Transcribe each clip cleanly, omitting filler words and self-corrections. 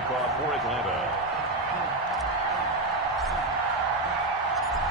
kickoff for Atlanta.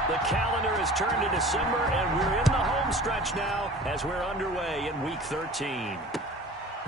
The calendar has turned to December, and we're in the home stretch now as we're underway in Week 13.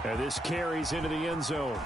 And this carries into the end zone.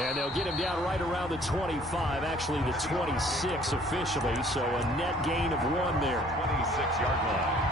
And they'll get him down right around the 25, actually the 26 officially, so a net gain of 1 there. 26-yard line.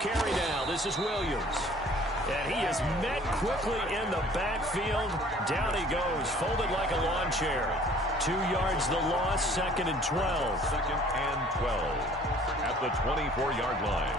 Carry now. This is Williams. And he is met quickly in the backfield. Down he goes, folded like a lawn chair. 2 yards the loss, 2nd and 12. 2nd and 12 at the 24-yard line.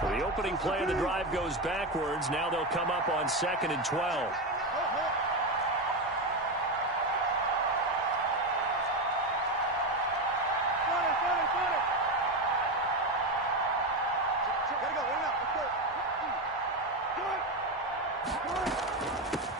So the opening play of the drive goes backwards. Now they'll come up on 2nd and 12.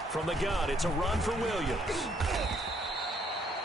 From the gun, it's a run for Williams.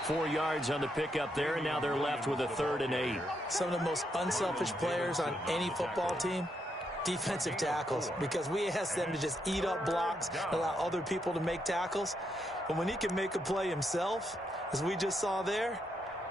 4 yards on the pickup there, and now they're left with a 3rd and 8. Some of the most unselfish players on any football team, defensive tackles, because we ask them to just eat up blocks, allow other people to make tackles. But when he can make a play himself, as we just saw there,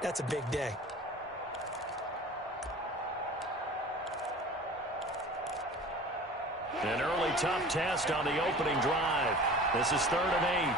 that's a big day. An early tough test on the opening drive. This is 3rd and 8.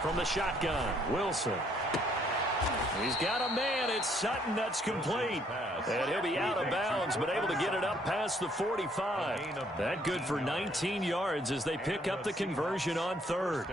From the shotgun, Wilson. He's got a man. It's Sutton that's complete. And he'll be out of bounds, but able to get it up past the 45. That good for 19 yards as they pick up the conversion on 3rd.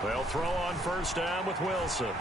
They'll throw on 1st down with Wilson.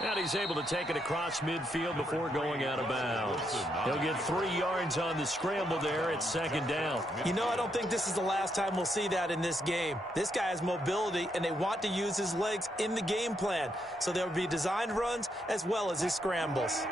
And he's able to take it across midfield before going out of bounds. He'll get 3 yards on the scramble there at 2nd down. You know, I don't think this is the last time we'll see that in this game. This guy has mobility, and they want to use his legs in the game plan. So there will be designed runs as well as his scrambles.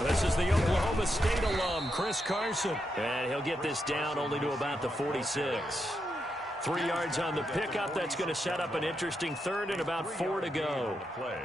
This is the Oklahoma State alum, Chris Carson. And he'll get this down only to about the 46. 3 yards on the pickup. That's going to set up an interesting 3rd and about 4 to go. Play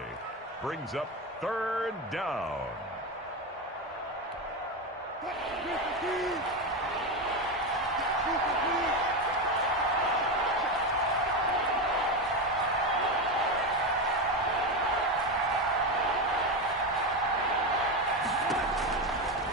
brings up 3rd down.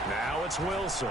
Now it's Wilson.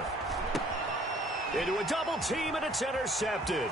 Into a double team, and it's intercepted.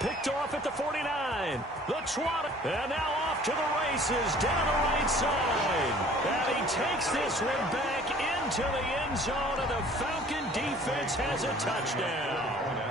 Picked off at the 49. The trot, and now off to the races down the right side. And he takes this one back into the end zone, and the Falcon defense has a touchdown.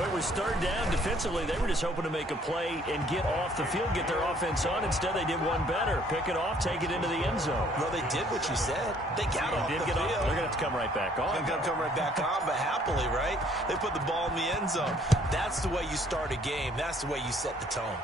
It was 3rd down. Defensively, they were just hoping to make a play and get off the field, get their offense on. Instead, they did one better. Pick it off, take it into the end zone. Well, they did what you said. They got off the field. They're going to have to come right back on. They're going to come right back on, but happily, right? They put the ball in the end zone. That's the way you start a game. That's the way you set the tone.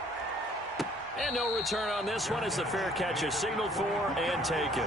And no return on this one as the fair catch is signaled for and taken.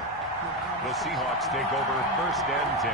The Seahawks take over 1st and 10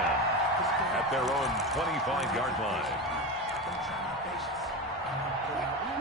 at their own 25-yard line.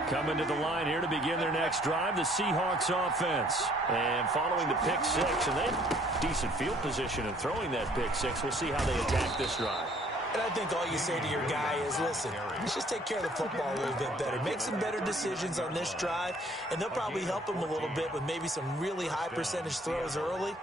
Coming to the line here to begin their next drive, the Seahawks offense. And following the pick 6, and they have decent field position in throwing that pick 6. We'll see how they attack this drive. And I think all you say to your guy is, listen, let's just take care of the football a little bit better. Make some better decisions on this drive, and they'll probably help him a little bit with maybe some really high percentage throws early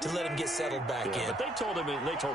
to let him get settled back in. But they told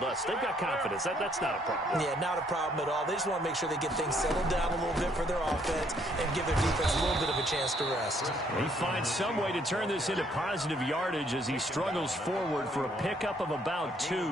us, they've got confidence. That's not a problem. Yeah, not a problem at all. They just want to make sure they get things settled down a little bit for their offense and give their defense a little bit of a chance to rest. He finds some way to turn this into positive yardage as he struggles forward for a pickup of about 2.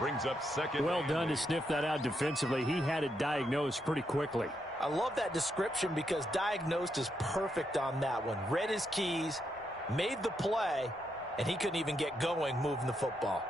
Brings up second. Well done to sniff that out defensively. He had it diagnosed pretty quickly. I love that description because diagnosed is perfect on that one. Read his keys, made the play, and he couldn't even get going moving the football.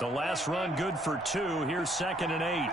The last run good for 2. Here's 2nd and 8.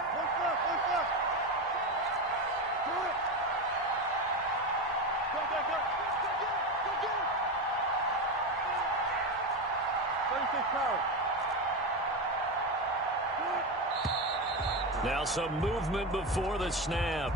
Now some movement before the snap.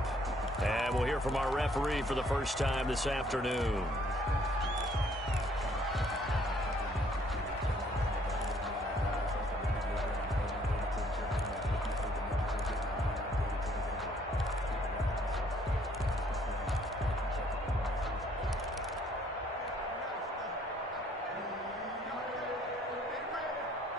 And we'll hear from our referee for the first time this afternoon.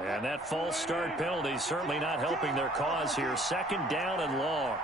And that false start penalty certainly not helping their cause here. 2nd down and long.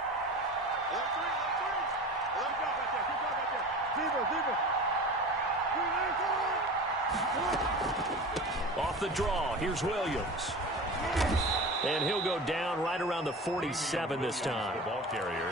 Off the draw, here's Williams. And he'll go down right around the 47 this time.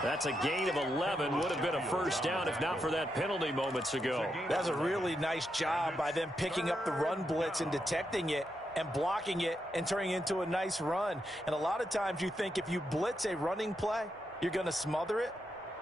That's a gain of 11. Would have been a first down if not for that penalty moments ago. That's a really nice job by them picking up the run blitz and detecting it and blocking it and turning it into a nice run. And a lot of times you think if you blitz a running play, you're going to smother it.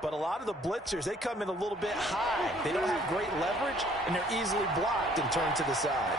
But a lot of the blitzers, they come in a little bit high. They don't have great leverage, and they're easily blocked and turned to the side.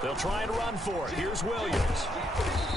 They'll try and run for it. Here's Williams.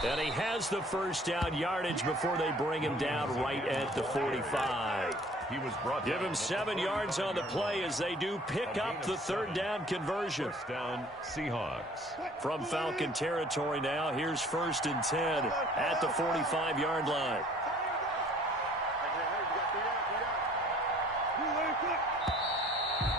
And he has the first down yardage before they bring him down right at the 45. He was brought Give him 7 yards on the play as they do pick up the 3rd down conversion. First down, Seahawks. From Falcon territory now, here's 1st and 10 at the 45-yard line.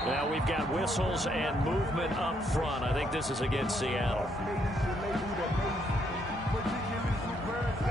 Now we've got whistles and movement up front. I think this is against Seattle.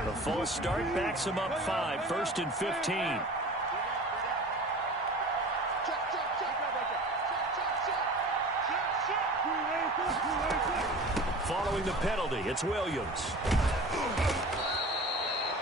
The false start backs him up 5. 1st and 15. Following the penalty, it's Williams.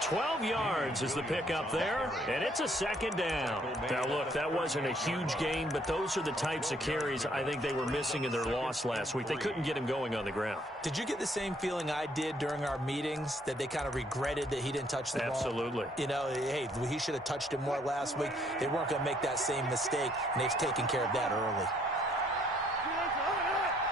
12 yards is the pickup there, and it's a 2nd down. Now, look, that wasn't a huge gain, but those are the types of carries I think they were missing in their loss last week. They couldn't get him going on the ground. Did you get the same feeling I did during our meetings, that they kind of regretted that he didn't touch the ball? Absolutely. You know, hey, he should have touched it more last week. They weren't going to make that same mistake, and they've taken care of that early.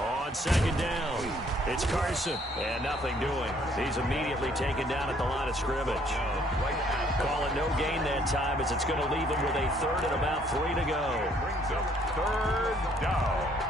On 2nd down, it's Carson, and nothing doing. He's immediately taken down at the line of scrimmage. Call it no gain that time, as it's going to leave him with a 3rd and about 3 to go. Brings up 3rd down.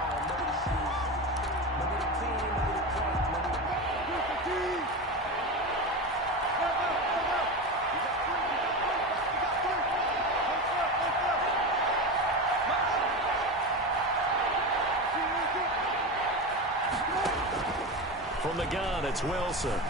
From the gun, it's Wilson.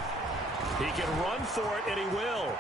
He can run for it, and he will.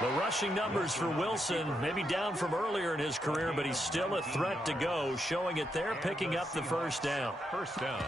The rushing numbers for Wilson, maybe down from earlier in his career, but he's still a threat to go, showing it there, picking up the first down. First down.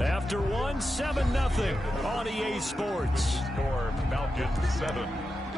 After one, 7-0 on EA Sports. Score Falcons 7,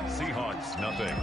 Seahawks nothing.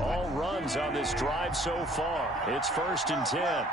All runs on this drive so far. It's 1st and 10.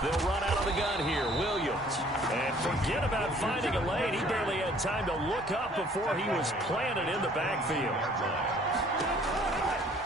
They'll run out of the gun here. Williams. And forget about finding a lane. He barely had time to look up before he was planted in the backfield.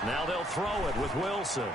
Now they'll throw it with Wilson.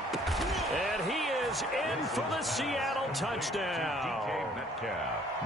And he is in for the Seattle touchdown.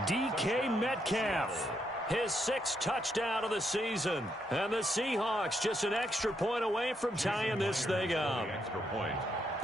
DK Metcalf. His 6th touchdown of the season. And the Seahawks just an extra point away from tying this thing up.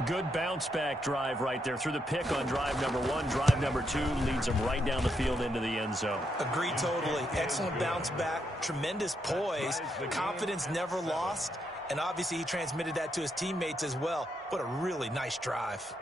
Good bounce-back drive right there through the pick on drive number 1. Drive number 2 leads him right down the field into the end zone. Agree totally. Excellent bounce-back, tremendous poise, confidence never lost, and obviously he transmitted that to his teammates as well. What a really nice drive.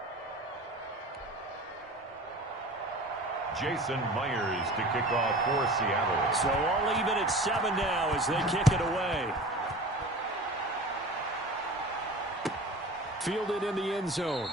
Jason Myers to kick off for Seattle. So all even at 7 now as they kick it away. Fielded in the end zone.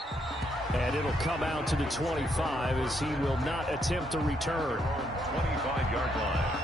And it'll come out to the 25 as he will not attempt to return. 25-yard line.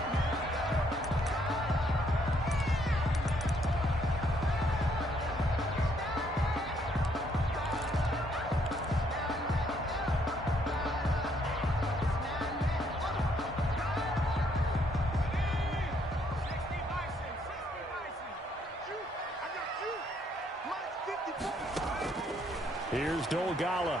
Here's Dolgala.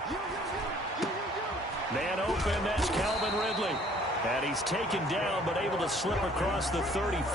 Man open, that's Calvin Ridley. And he's taken down, but able to slip across the 35.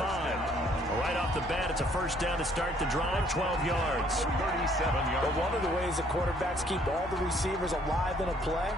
Right off the bat, it's a first down to start the drive, 12 yards. 37 yards. But one of the ways that quarterbacks keep all the receivers alive in a play,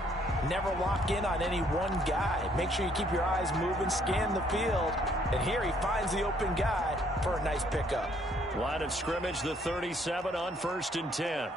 never lock in on any one guy. Make sure you keep your eyes moving, scan the field, and here he finds the open guy for a nice pickup. Line of scrimmage, the 37 on 1st and 10.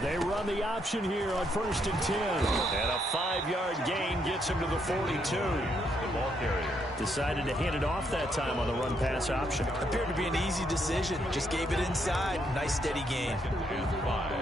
They run the option here on 1st and 10. And a 5-yard gain gets him to the 42. The ball carrier decided to hand it off that time on the run-pass option. Appeared to be an easy decision. Just gave it inside. Nice, steady gain. and 5.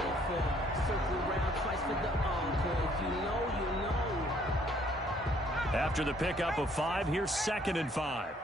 After the pickup of 5, here's 2nd and 5.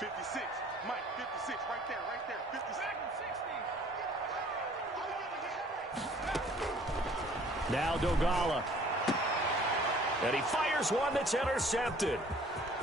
56. Mike, 56. Right there. 56. Now Dolgala. And he fires one that's intercepted.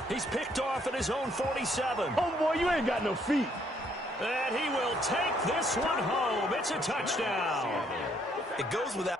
He's picked off at his own 47. Oh, boy, you ain't got no feet. And he will take this one home. It's a touchdown. It goes without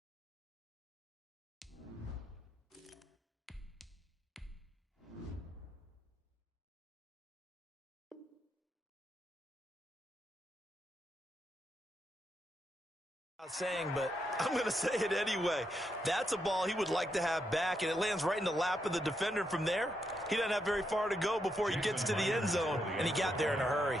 saying, but I'm going to say it anyway. That's a ball he would like to have back, and it lands right in the lap of the defender. From there, he doesn't have very far to go before he gets to the end zone, and he got there in a hurry.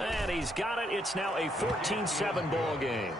And he's got it. It's now a 14-7 ball game.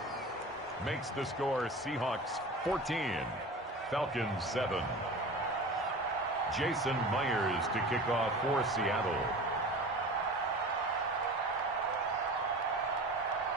Makes the score Seahawks 14, Falcons 7. Jason Myers to kick off for Seattle.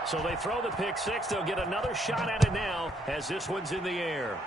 So they throw the pick 6. They'll get another shot at it now as this one's in the air.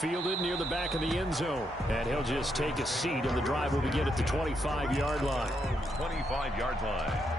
Fielded near the back of the end zone. And he'll just take a seat, and the drive will begin at the 25-yard line. 25-yard line.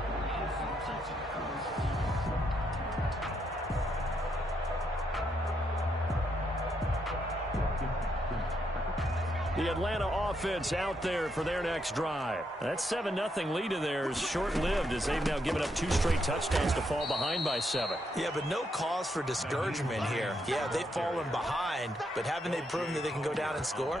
The Atlanta offense out there for their next drive. That 7-0 lead of theirs short-lived as they've now given up 2 straight touchdowns to fall behind by 7. Yeah, but no cause for discouragement here. Yeah, they've fallen behind, but haven't they proven that they can go down and score?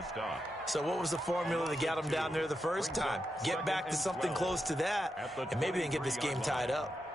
So what was the formula that got them down there the first time? Get back to something close to that, and maybe they can get this game tied up.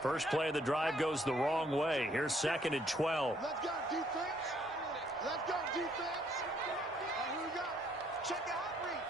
First play of the drive goes the wrong way. Here's 2nd and 12. Let's go, defense. Let's go, defense. Here we go. Check out read.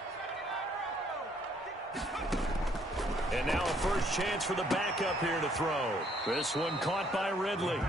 And now a first chance for the backup here to throw. This one caught by Ridley.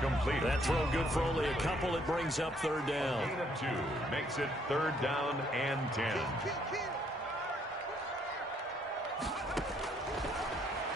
Complete. That throw good for only a couple. It brings up third down. Gain of 2 makes it 3rd down and 10.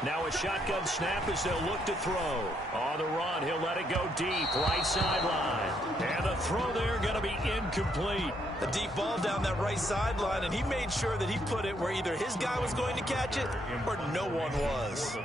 Now a shotgun snap as they'll look to throw. On the run, he'll let it go deep, right sideline. And the throw there going to be incomplete. A deep ball down that right sideline, and he made sure that he put it where either his guy was going to catch it or no one was.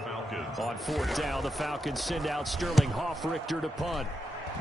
On 4th down, the Falcons send out Sterling Hoffrichter to punt.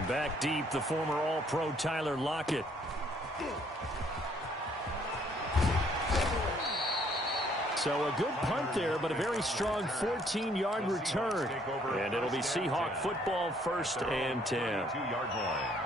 Back deep, the former All-Pro Tyler Lockett. So a good punt there, but a very strong 14-yard return. And it'll be Seahawk football, 1st and 10. 2-yard line.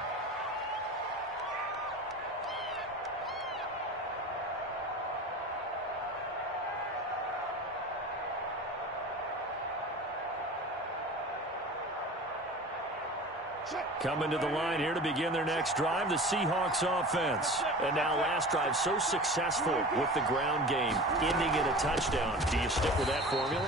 Coming to the line here to begin their next drive, the Seahawks offense. And now last drive so successful with the ground game, ending in a touchdown. Do you stick with that formula?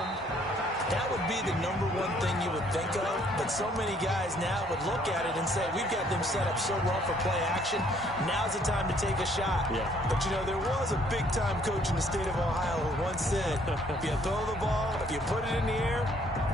That would be the number one thing you would think of, but so many guys now would look at it and say, we've got them set up so well for play action. Now's the time to take a shot. Yeah. But, you know, there was a big-time coach in the state of Ohio who once said, if you throw the ball, if you put it in the air,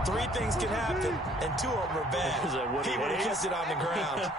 3 things can happen, and 2 of them are bad. He would have kept it on the ground.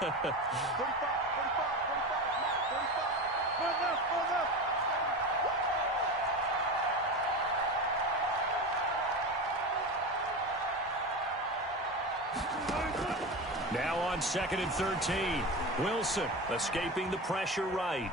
Now on 2nd and 13. Wilson escaping the pressure right.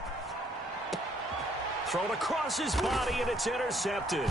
Thrown across his body, and it's intercepted.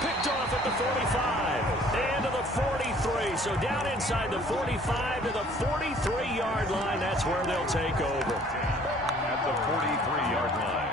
Picked off at the 45 and to the 43. So down inside the 45 to the 43-yard line. That's where they'll take over. At the 43-yard line.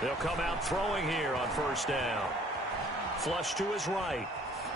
They'll come out throwing here on 1st down. Flush to his right.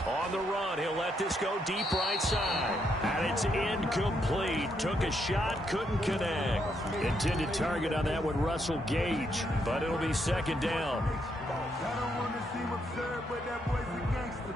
On the run, he'll let this go deep right side. And it's incomplete. Took a shot, couldn't connect. Intended target on that one, Russell Gage. But it'll be 2nd down. I don't want to seem absurd, but that boy's a gangster.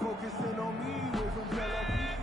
Focusing on me with from Tel Aviv.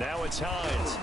Now it's Hines.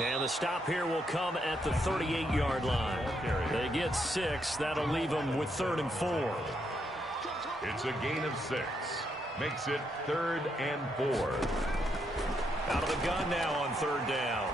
And the stop here will come at the 38-yard line. They get 6. That'll leave them with 3rd and 4. It's a gain of 6. Makes it 3rd and 4. Out of the gun now on 3rd down.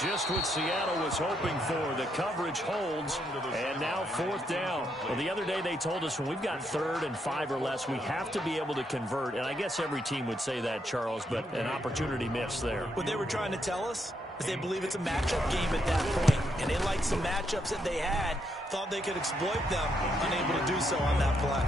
Just what Seattle was hoping for. The coverage holds, and now 4th down. Well, the other day they told us when we've got 3rd and 5 or less, we have to be able to convert. And I guess every team would say that, Charles, but an opportunity missed there. What they were trying to tell us is they believe it's a matchup game at that point, and they liked some matchups that they had, thought they could exploit them, unable to do so on that play.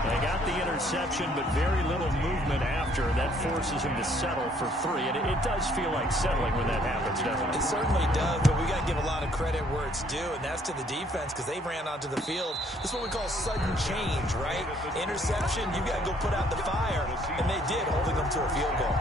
They got the interception, but very little movement after. That forces him to settle for 3. And it does feel like settling when that happens, doesn't it? It certainly does, but we got to give a lot of credit where it's due, and that's to the defense because they ran onto the field. This is what we call sudden change, right? Interception, you got to go put out the fire, and they did, holding them to a field goal.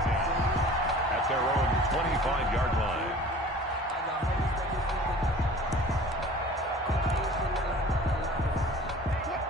At their own 25-yard line.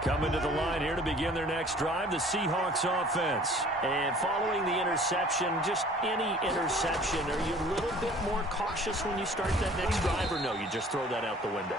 Coming to the line here to begin their next drive, the Seahawks offense. And following the interception, just any interception, are you a little bit more cautious when you start that next drive, or no, you just throw that out the window?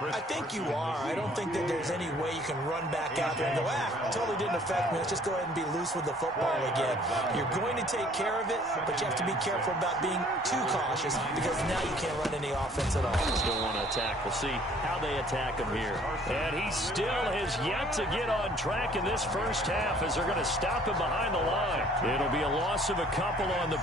I think you are. I don't think that there's any way you can run back out there and go, totally didn't affect me. Let's just go ahead and be loose with the football again. You're going to take care of it, but you have to be careful about being too cautious because now you can't run any offense at all. Still want to attack. We'll see how they attack him here. And he still has yet to get on track in this first half as they're going to stop him behind the line. It'll be a loss of a couple on the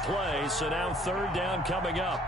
play, so now 3rd down coming up.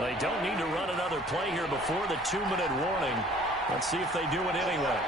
They don't need to run another play here before the 2-minute warning. Let's see if they do it anyway.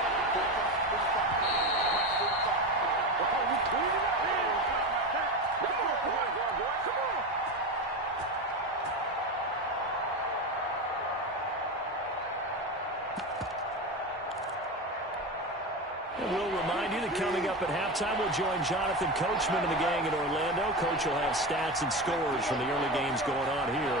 We'll remind you that coming up at halftime, we'll join Jonathan Coachman and the gang in Orlando. Coach will have stats and scores from the early games going on here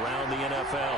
around the NFL.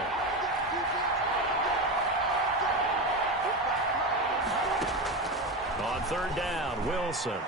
On third down, Wilson.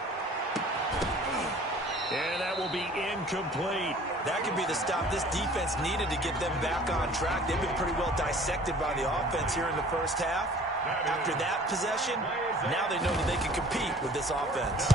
And that will be incomplete. That could be the stop this defense needed to get them back on track. They've been pretty well dissected by the offense here in the first half. After that possession, now they know that they can compete with this offense.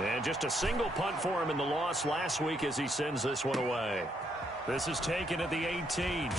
And just a single punt for him in the loss last week as he sends this one away. This is taken at the 18.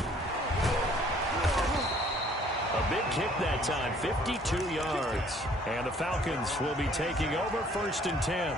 A big kick that time, 52 yards. And the Falcons will be taking over 1st and 10.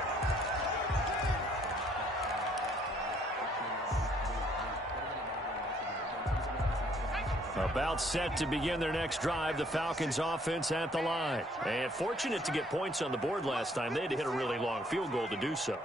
About set to begin their next drive, the Falcons offense at the line. And fortunate to get points on the board last time. They had to hit a really long field goal to do so.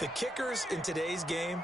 The kickers in today's game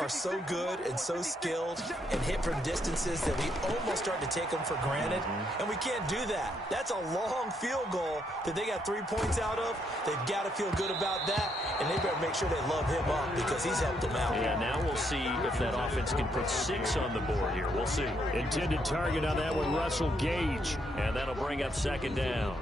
are so good and so skilled and hit from distances that we almost start to take them for granted. And we can't do that. That's a long field goal that they got 3 points out of. They've got to feel good about that, and they better make sure they love him up because he's helped them out. Yeah, now we'll see if that offense can put 6 on the board here. We'll see. Intended target on that one, Russell Gage. And that'll bring up 2nd down.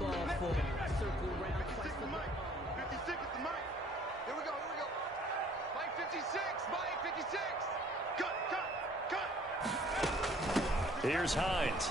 Here's Hines.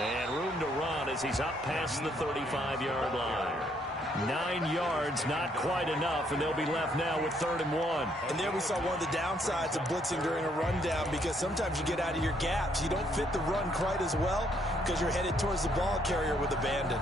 And room to run as he's up past the 35-yard line. 9 yards, not quite enough, and they'll be left now with 3rd and 1. And there we saw one of the downsides of blitzing during a rundown because sometimes you get out of your gaps. You don't fit the run quite as well because you're headed towards the ball carrier with abandon.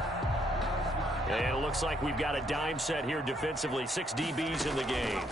And it looks like we've got a dime set here defensively. 6 DBs in the game.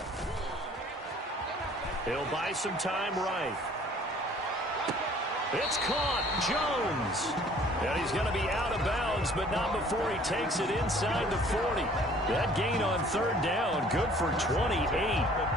He'll buy some time right. It's caught. Jones. And he's going to be out of bounds, but not before he takes it inside the 40. That gain on 3rd down, good for 28. The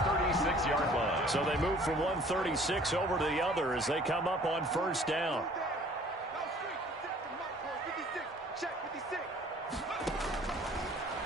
36-yard line. So they move from 136 over to the other as they come up on 1st down.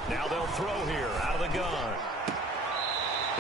Now they'll throw here out of the gun.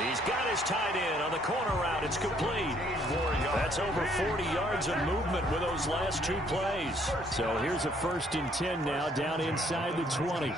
He's got his tight end on the corner route. It's complete. That's over 40 yards of movement with those last 2 plays. So here's a 1st and 10 now down inside the 20.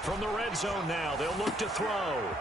From the red zone now, they'll look to throw.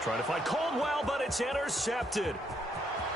Trying to find Caldwell, but it's intercepted.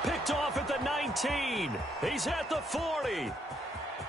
Picked off at the 19. He's at the 40.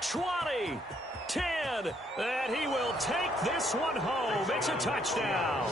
20. 10, and he will take this one home. It's a touchdown.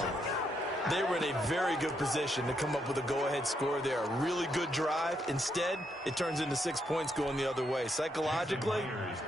They were in a very good position to come up with a go-ahead score there. A really good drive. Instead, it turns into 6 points going the other way. Psychologically,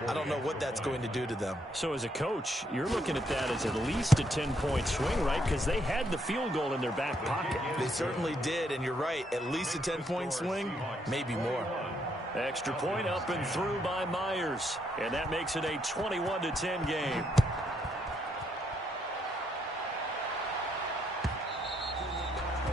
I don't know what that's going to do to them. So as a coach, you're looking at that as at least a 10-point swing, right? Because they had the field goal in their back pocket. They certainly did, and you're right. At least a 10-point swing, maybe more. Extra point up and through by Myers. And that makes it a 21-10 game.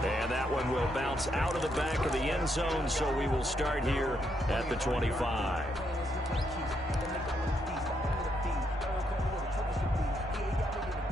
And that one will bounce out of the back of the end zone, so we will start here at the 25.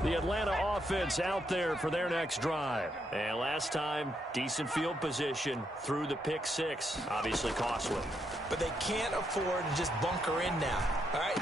The Atlanta offense out there for their next drive. And last time, decent field position through the pick 6. Obviously costly. But they can't afford to just bunker in now. All right,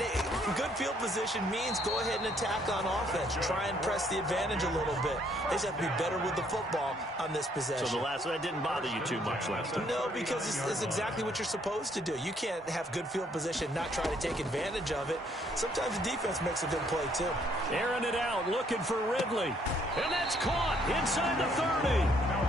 good field position means go ahead and attack on offense. Try and press the advantage a little bit. They just have to be better with the football on this possession. So that didn't bother you too much last time? No, because it's exactly what you're supposed to do. You can't have good field position, not try to take advantage of it. Sometimes the defense makes a good play, too. Airing it out, looking for Ridley. And that's caught inside the 30.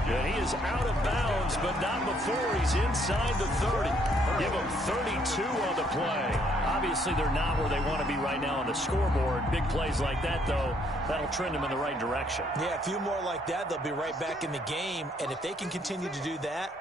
And he is out of bounds, but not before he's inside the 30. Give him 32 on the play. Obviously, they're not where they want to be right now on the scoreboard. Big plays like that, though, that'll trend them in the right direction. Yeah, a few more like that, they'll be right back in the game. And if they can continue to do that,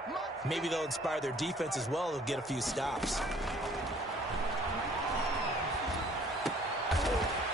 maybe they'll inspire their defense as well. They'll get a few stops.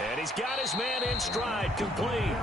And he's got his man in stride, complete.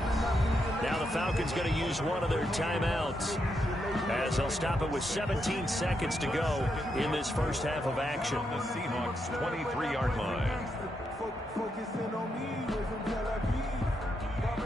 Now the Falcons going to use one of their timeouts, as they'll stop it with 17 seconds to go in this first half of action. The Seahawks 23-yard line.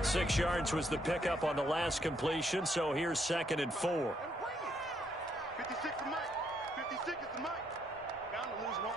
6 yards was the pickup on the last completion, so here's 2nd and 4. 56 to Mike. 56 is to Mike. Bound to lose one.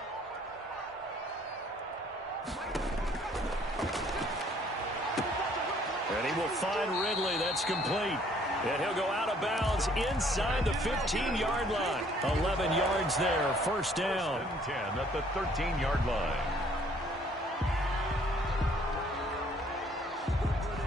And he will find Ridley. That's complete. And he'll go out of bounds inside the 15-yard line. 11 yards there, first down. 10 at the 13-yard line.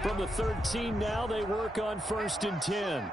From the 13 now, they work on 1st and 10.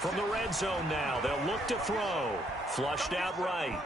From the red zone now, they'll look to throw. Flushed out right.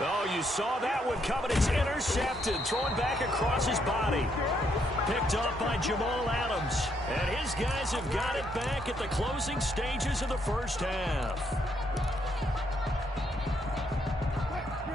Oh, you saw that one coming. It's intercepted. Thrown back across his body. Picked off by Jamal Adams. And his guys have got it back at the closing stages of the first half.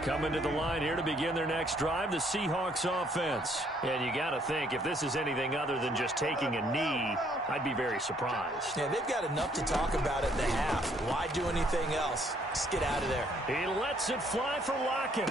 Coming to the line here to begin their next drive, the Seahawks offense. And you got to think, if this is anything other than just taking a knee, I'd be very surprised. Yeah, they've got enough to talk about at the half. Why do anything else? Just get out of there. He lets it fly for Lockett.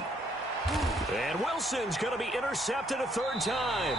And Wilson's going to be intercepted a 3rd time.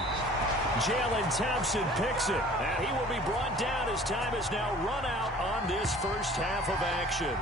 Jalen Thompson picks it. And he will be brought down as time is now run out on this first half of action.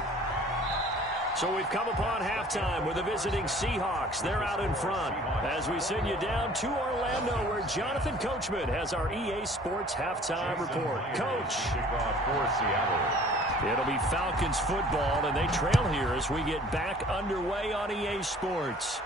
So we've come upon halftime with the visiting Seahawks. They're out in front as we send you down to Orlando, where Jonathan Coachman has our EA Sports halftime report. Coach. Kickoff for Seattle. It'll be Falcons football, and they trail here as we get back underway on EA Sports.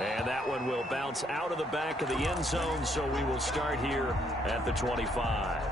And that one will bounce out of the back of the end zone, so we will start here at the 25.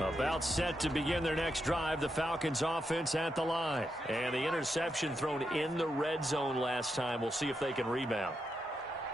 About set to begin their next drive, the Falcons offense at the line. And the interception thrown in the red zone last time. We'll see if they can rebound.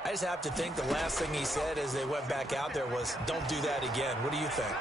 I just have to think the last thing he said as they went back out there was, don't do that again. What do you think?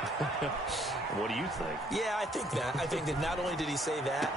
What do you think? Yeah, I think that. I think that not only did he say that,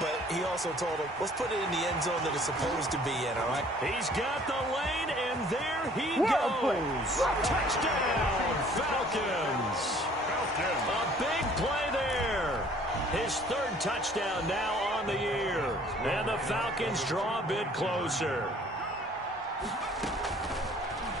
but he also told him, let's put it in the end zone that it's supposed to be in, all right? He's got the lane, and there he goes. Touchdown, Falcons. A big play there. His 3rd touchdown now on the year. And the Falcons draw a bit closer.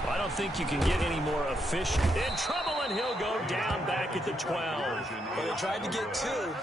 I don't think you can get any more efficient. In trouble, and he'll go down back at the 12. Well, they tried to get 2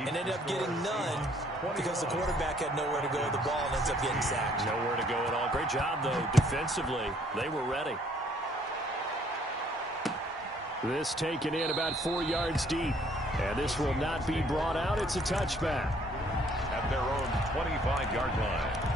and ended up getting none because the quarterback had nowhere to go with the ball and ends up getting sacked. Nowhere to go at all. Great job, though, defensively. They were ready. This taken in about 4 yards deep. And this will not be brought out. It's a touchback. At their own 25-yard line.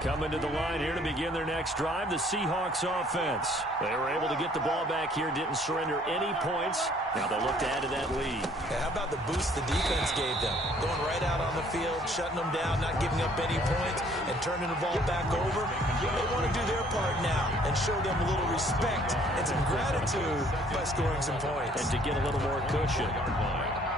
Coming to the line here to begin their next drive, the Seahawks offense. They were able to get the ball back here, didn't surrender any points. Now they'll look to add to that lead. Yeah, how about the boost the defense gave them? Going right out on the field, shutting them down, not giving up any points, and turning the ball back over. They want to do their part now and show them a little respect and some gratitude by scoring some points. And to get a little more cushion.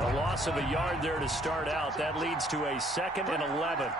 A loss of a yard there to start out. That leads to a 2nd and 11.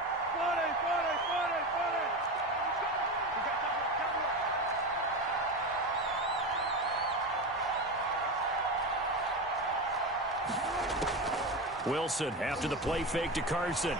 Wilson after the play fake to Carson.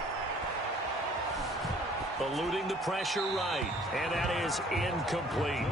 Eluding the pressure right. And that is incomplete.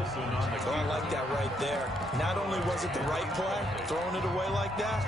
Oh, I like that right there. Not only was it the right play, throwing it away like that,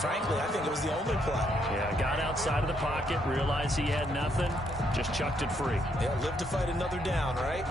frankly, I think it was the only play. Yeah, got outside of the pocket, realized he had nothing, just chucked it free. Yeah, live to fight another down, right?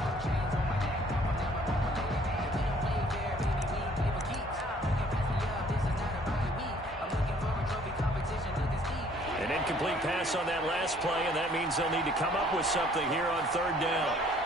incomplete pass on that last play, and that means they'll need to come up with something here on third down.